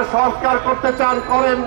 আপনারা সংস্কার করতে চান করেন,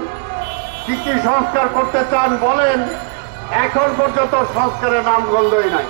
কি কি সংস্কার করতে চান বলেন। এখন পর্যন্ত সংস্কারের নাম গন্ধই নাই।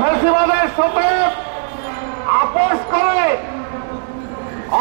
ফ্যাসিবাদের সাথে আপোষ করে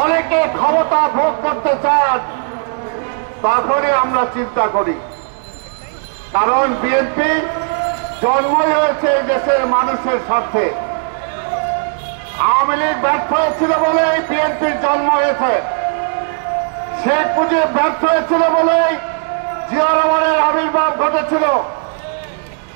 অনেকে ক্ষমতা ভোগ করতে চান, তখনই আমরা চিন্তা করি। কারণ বিএনপি জন্মই হয়েছে এই দেশের মানুষের স্বার্থে। আওয়ামী লীগ ব্যর্থ হয়েছিল বলে এই বিএনপির জন্ম হয়েছে। শেখ মুজিব ব্যর্থ হয়েছিল বলেই জিয়া রহমানের আবির্ভাব ঘটেছিল।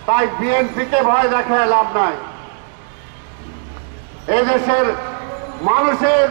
তাই বিএনপিকে ভয় দেখায় লাভ নাই। এদেশের মানুষের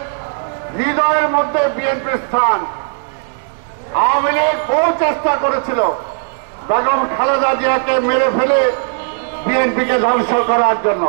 হৃদয়ের মধ্যে বিএনপির স্থান। আওয়ামী লীগ বহু চেষ্টা করেছিল বেগম খালেদা জিয়াকে মেরে ফেলে বিএনপিকে ধ্বংস করার জন্য,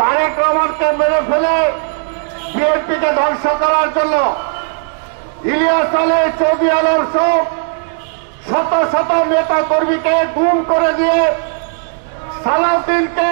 তারেক রহমানকে মেরে ফেলে বিএনপিকে ধ্বংস করার জন্য, ইলিয়াস আলী, চৌধুরী আলম সহ শত শত নেতা কর্মীকে গুম করে দিয়ে, সালাউদ্দিনকে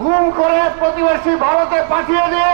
গুম করে প্রতিবেশী ভারতে পাঠিয়ে দিয়ে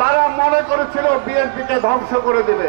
তারা মনে করেছিল বিএনপিকে ধ্বংস করে দেবে।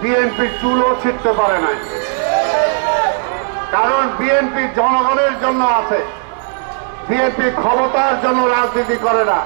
বিএনপি চুলও ছিটতে পারে নাই, কারণ বিএনপি জনগণের জন্য আছে। বিএনপি ক্ষমতার জন্য রাজনীতি করে না।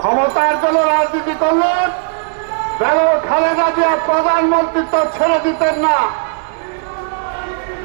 ক্ষমতার জন্য রাজনীতি করলে বেগম খালেদা জিয়া প্রধানমন্ত্রিত্ব ছেড়ে দিতেন না।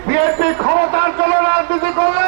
বিএনপি ক্ষমতার জন্য রাজনীতি করলে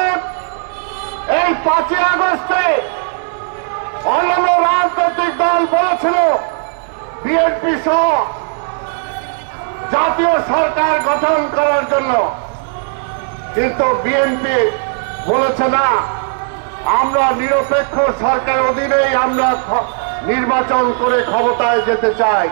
এই 5ই আগস্টে অন্যান্য রাজনৈতিক দল বলেছিল বিএনপি সহ জাতীয় সরকার গঠন করার জন্য, কিন্তু বিএনপি বলেছে না, আমরা নিরপেক্ষ সরকারের অধীনেই আমরা নির্বাচন করে ক্ষমতায় যেতে চাই।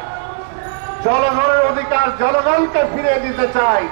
জনগণের অধিকার জনগণকে ফিরিয়ে দিতে চাই।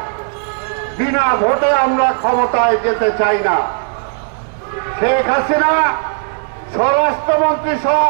বিনা ভোটে আমরা ক্ষমতায় যেতে চাই না। শেখ হাসিনা স্বরাষ্ট্রমন্ত্রী সহ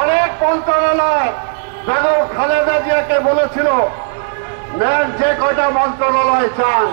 অনেক মন্ত্রণালয় বেগম খালেদা জিয়াকে বলেছিল নেন যে কয়টা মন্ত্রণালয় চান।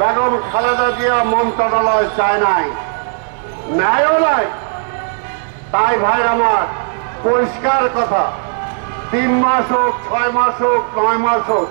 বেগম খালেদা জিয়া মন্ত্রণালয় চায় নাই, ন্যায়ও নাই। তাই ভাই আমার পরিষ্কার কথা, 3 মাস হোক, 6 মাস হোক, 9 মাস হোক,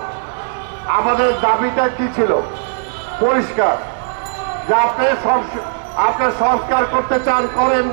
আমাদের দাবিটা কি ছিল? পরিষ্কার, যে আপনি সংস্কার করতে চান করেন,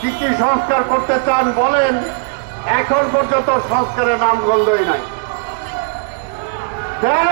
কি কি সংস্কার করতে চান বলেন। এখন পর্যন্ত সংস্কারের নাম গন্ধই নাই।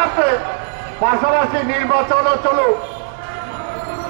আপনি পাশাপাশি নির্বাচনও চলুক,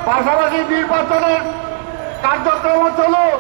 পাশাপাশি নির্বাচনের কার্যক্রমও চলুক,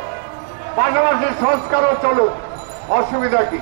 পাশাপাশি সংস্কারও চলুক, অসুবিধা কি?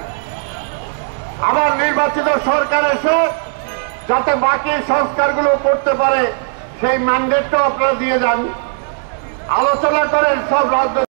আবার নির্বাচিত সরকার এসে যাতে বাকি সংস্কারগুলো করতে পারে সেই ম্যান্ডেটটাও আপনারা দিয়ে যান। আলোচনা করেন সব রাজনৈতিক